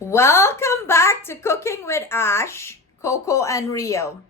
Welcome back to Cooking with Ash, Coco, and Rio.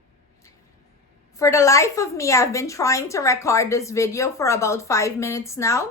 For the life of me, I've been trying to record this video for about 5 minutes now.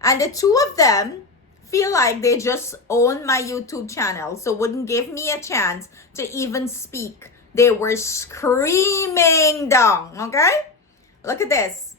And the two of them feel like they just own my YouTube channel, so wouldn't give me a chance to even speak. They were screaming down, okay? Look at this.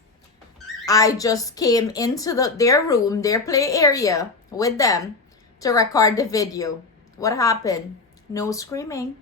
I just came into their room, their play area with them to record the video. What happened? No screaming.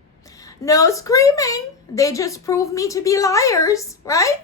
No screaming. They just proved me to be liars, right?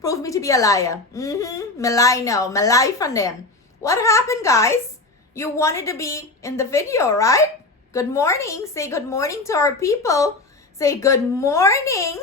Proved me to be a liar. Me lie now. Me lie from them. What happened, guys? You wanted to be in the video, right? Good morning. Say good morning to our people. Say good morning.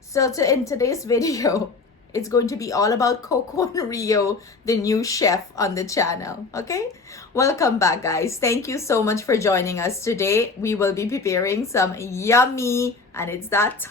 So in today's video, it's going to be all about Coco and Rio, the new chef on the channel. Okay? Welcome back, guys. Thank you so much for joining us today. We will be preparing some yummy, and it's that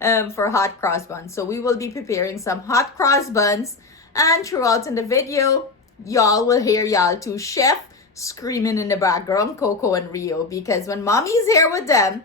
time for hot cross buns. So we will be preparing some hot cross buns, and throughout in the video, y'all will hear y'all two chef screaming in the background, Coco and Rio, because when mommy's here with them,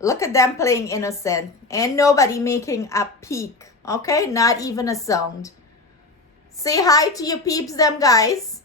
look at them playing innocent. Ain't nobody making a peek. Okay? Not even a sound. Say hi to your peeps, them guys.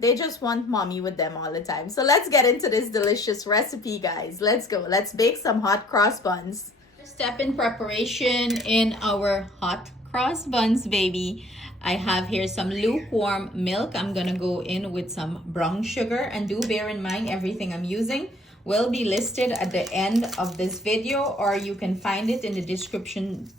They just want mommy with them all the time. So let's get into this delicious recipe, guys. Let's go. Let's bake some hot cross buns. First step in preparation in our hot cross buns, baby. I have here some lukewarm milk. I'm going to go in with some brown sugar. And do bear in mind, everything I'm using will be listed at the end of this video, or you can find it in the description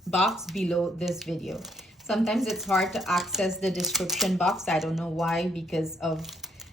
box below this video. Sometimes it's hard to access the description box. I don't know why, because of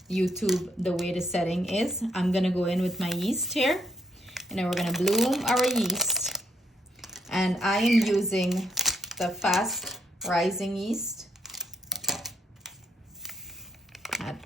YouTube, the way the setting is. I'm gonna go in with my yeast here, and then we're gonna bloom our yeast. And I am using the fast rising yeast. Add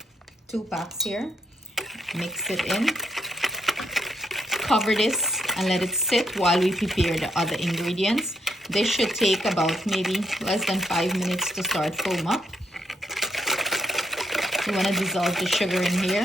2 packs here. Mix it in. Cover this and let it sit while we prepare the other ingredients. This should take about maybe less than 5 minutes to start foam up. You want to dissolve the sugar in here.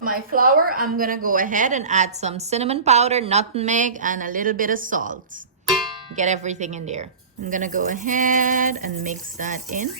My flour, I'm going to go ahead and add some cinnamon powder, nutmeg, and a little bit of salt. Get everything in there. I'm going to go ahead and mix that in.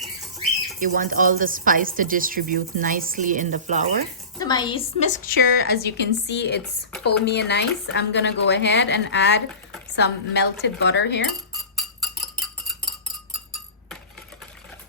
You want all the spice to distribute nicely in the flour. To my yeast mixture, as you can see, it's foamy and nice. I'm gonna go ahead and add some melted butter here.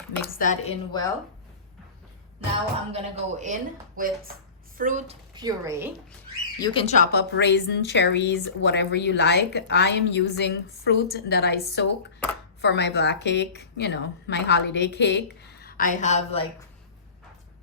Mix that in well. Now I'm gonna go in with fruit puree. You can chop up raisin, cherries, whatever you like. I am using fruit that I soak for my black cake, you know, my holiday cake. I have like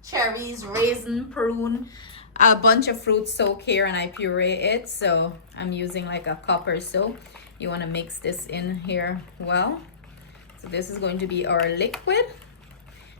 cherries, raisin, prune, a bunch of fruit soak here, and I puree it. So I'm using like a cup or so. You want to mix this in here well. So this is going to be our liquid,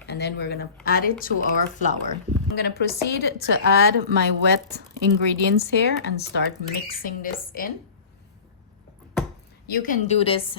and then we're going to add it to our flour. I'm going to proceed to add my wet ingredients here and start mixing this in. You can do this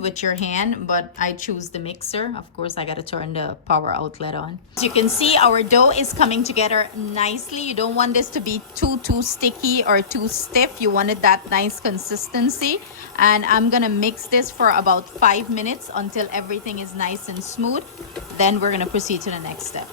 with your hand, but I choose the mixer. Of course, I got to turn the power outlet on. As you can see, our dough is coming together nicely. You don't want this to be too sticky or too stiff. You wanted that nice consistency. And I'm going to mix this for about 5 minutes until everything is nice and smooth. Then we're going to proceed to the next step.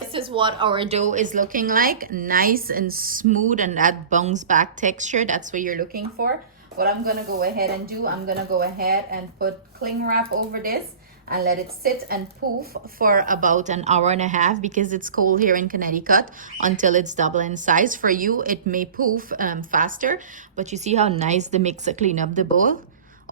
This is what our dough is looking like. Nice and smooth, and that bounce back texture. That's what you're looking for. What I'm going to go ahead and do, I'm going to go ahead and put cling wrap over this and let it sit and poof for about an hour and a half, because it's cold here in Connecticut, until it's double in size. For you, it may poof faster, but you see how nice the mixer clean up the bowl?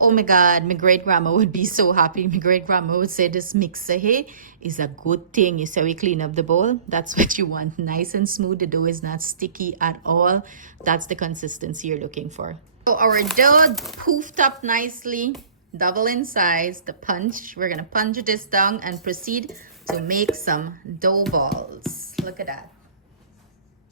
Oh my God, my great-grandma would be so happy. My great-grandma would say this mixer here is a good thing. You say we clean up the bowl. That's what you want. Nice and smooth. The dough is not sticky at all. That's the consistency you're looking for. So our dough poofed up nicely, double in size. The punch, we're gonna punch this down and proceed to make some dough balls. Look at that.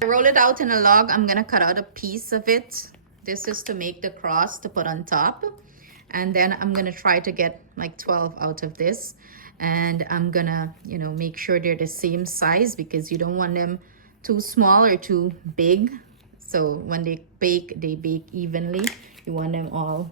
I roll it out in a log. I'm gonna cut out a piece of it. This is to make the cross to put on top. And then I'm gonna try to get like 12 out of this. and I'm gonna, you know, make sure they're the same size because you don't want them too small or too big. So when they bake evenly. You want them all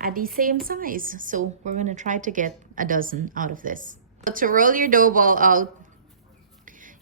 at the same size. So we're gonna try to get a dozen out of this. So to roll your dough ball out,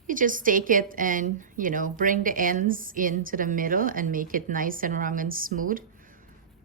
you just take it and, you know, bring the ends into the middle and make it nice and round and smooth.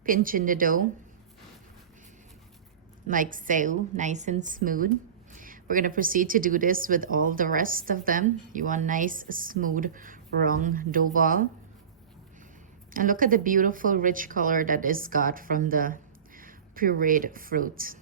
Pinch in the dough like so, nice and smooth. We're gonna proceed to do this with all the rest of them. You want nice, smooth, round dough ball. And look at the beautiful rich color that is got from the pureed fruit.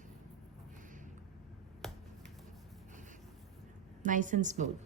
Nice and smooth.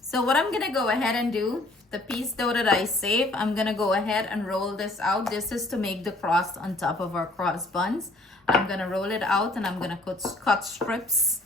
So what I'm gonna go ahead and do, the piece dough that I saved, I'm gonna go ahead and roll this out. This is to make the crust on top of our cross buns. I'm gonna roll it out and I'm gonna cut strips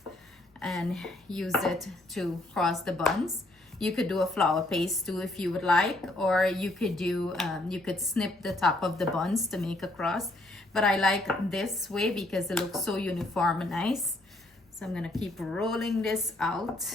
and use it to cross the buns. You could do a flour paste too if you would like, or you could do, you could snip the top of the buns to make a cross. But I like this way because it looks so uniform and nice. So I'm gonna keep rolling this out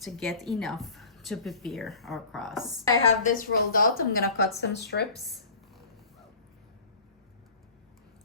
to get enough to prepare our cross. I have this rolled out. I'm gonna cut some strips.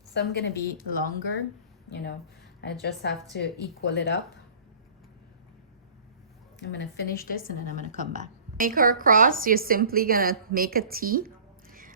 Some gonna be longer, you know, I just have to equal it up. I'm gonna finish this and then I'm gonna come back. Make our cross, you're simply gonna make a T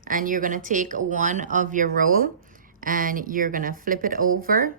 and you're gonna take one of your roll and you're gonna flip it over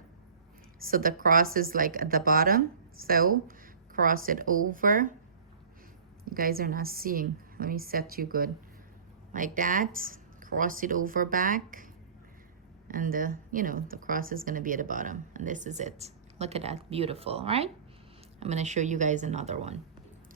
so the cross is like at the bottom. So cross it over. You guys are not seeing. Let me set you good. Like that. Cross it over back. And the, you know, the cross is gonna be at the bottom. And this is it. Look at that, beautiful, right? I'm gonna show you guys another one.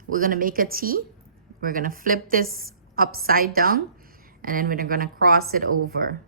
We're gonna make a T. We're gonna flip this upside down and then we're gonna cross it over.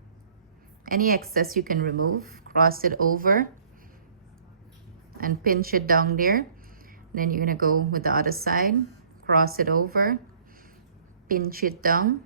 Any excess you can remove, cross it over and pinch it down there. And then you're gonna go with the other side, cross it over, pinch it down.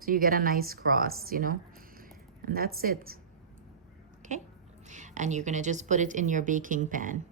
So you get a nice cross, you know, and that's it. Okay, and you're gonna just put it in your baking pan.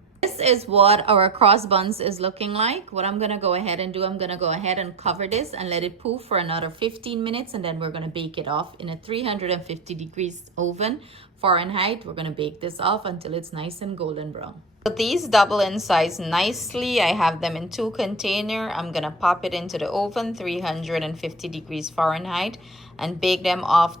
This is what our cross buns is looking like. What I'm gonna go ahead and do, I'm gonna go ahead and cover this and let it poof for another 15 minutes and then we're gonna bake it off in a 350 degrees oven Fahrenheit. We're gonna bake this off until it's nice and golden brown. So these double in size nicely. I have them in 2 containers. I'm gonna pop it into the oven 350 degrees Fahrenheit and bake them off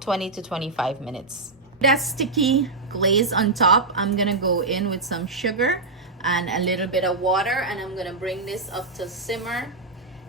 20 to 25 minutes. That sticky glaze on top, I'm gonna go in with some sugar and a little bit of water and I'm gonna bring this up to simmer.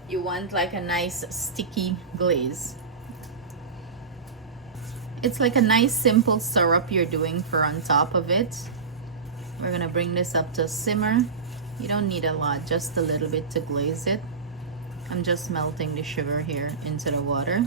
You want like a nice sticky glaze. It's like a nice simple syrup you're doing for on top of it. We're gonna bring this up to simmer. You don't need a lot, just a little bit to glaze it. I'm just melting the sugar here into the water.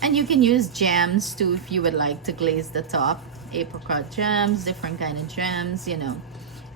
And you can use jams too if you would like to glaze the top. Apricot jams, different kind of jams, you know,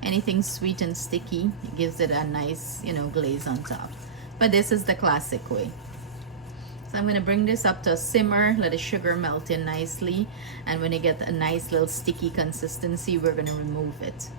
anything sweet and sticky. It gives it a nice, you know, glaze on top. But this is the classic way. So I'm gonna bring this up to a simmer, let the sugar melt in nicely, and when you get a nice little sticky consistency, we're gonna remove it.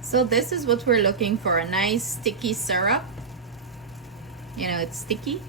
So this is what we're looking for, a nice sticky syrup. You know, it's sticky.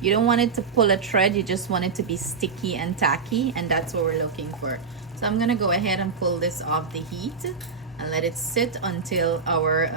You don't want it to pull a thread, you just want it to be sticky and tacky, and that's what we're looking for. So I'm gonna go ahead and pull this off the heat and let it sit until our,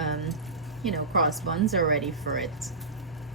you know, cross buns are ready for it.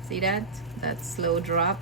See that? That slow drop.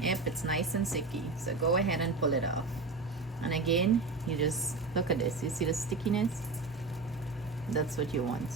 Yep, it's nice and sticky. So go ahead and pull it off. And again, you just look at this. You see the stickiness? That's what you want.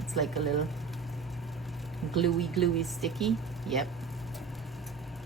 It's like a little gluey, sticky. Yep.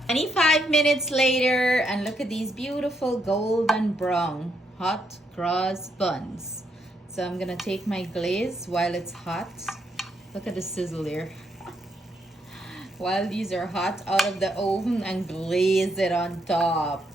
25 minutes later, and look at these beautiful golden brown hot cross buns. So I'm gonna take my glaze while it's hot. Look at the sizzle there. While these are hot out of the oven, and glaze it on top.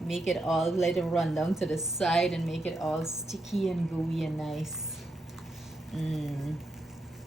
Make it all, let it run down to the side and make it all sticky and gooey and nice.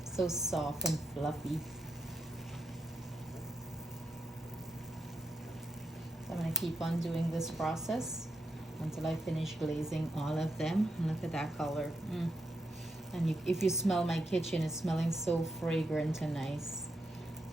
So soft and fluffy. I'm gonna keep on doing this process. until I finish glazing all of them. Look at that color. And if you smell my kitchen, it's smelling so fragrant and nice.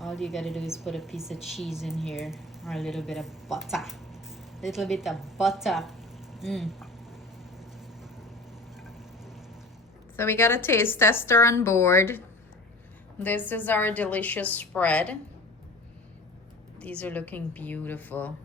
All you gotta do is put a piece of cheese in here or a little bit of butter. Little bit of butter. So we got a taste tester on board. This is our delicious spread. These are looking beautiful.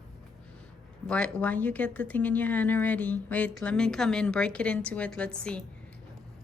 Why you get the thing in your hand already? Wait, let me come in, break it into it. Let's see.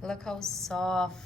Look how soft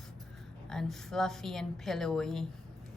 and fluffy and pillowy.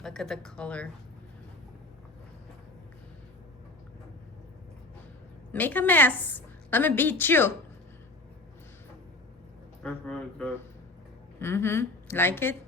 Look at the color. Make a mess. Let me beat you. That's really good. Like it?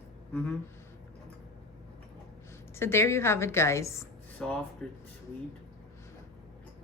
So there you have it, guys. Soft and sweet.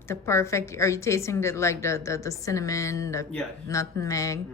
The perfect. Are you tasting the cinnamon, the nutmeg?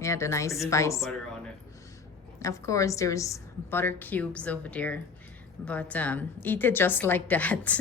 Yeah, the nice spice. I just want butter on it. Of course, there's butter cubes over there, but eat it just like that.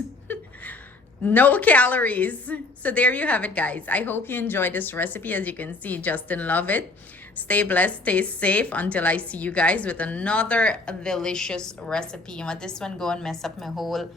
No calories. So there you have it, guys. I hope you enjoyed this recipe. As you can see, Justin loved it. Stay blessed, stay safe until I see you guys with another delicious recipe. And let this one go and mess up my whole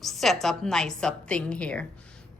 setup, nice up thing here.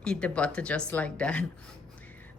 Eat the butter just like that.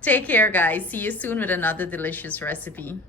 Take care, guys. See you soon with another delicious recipe.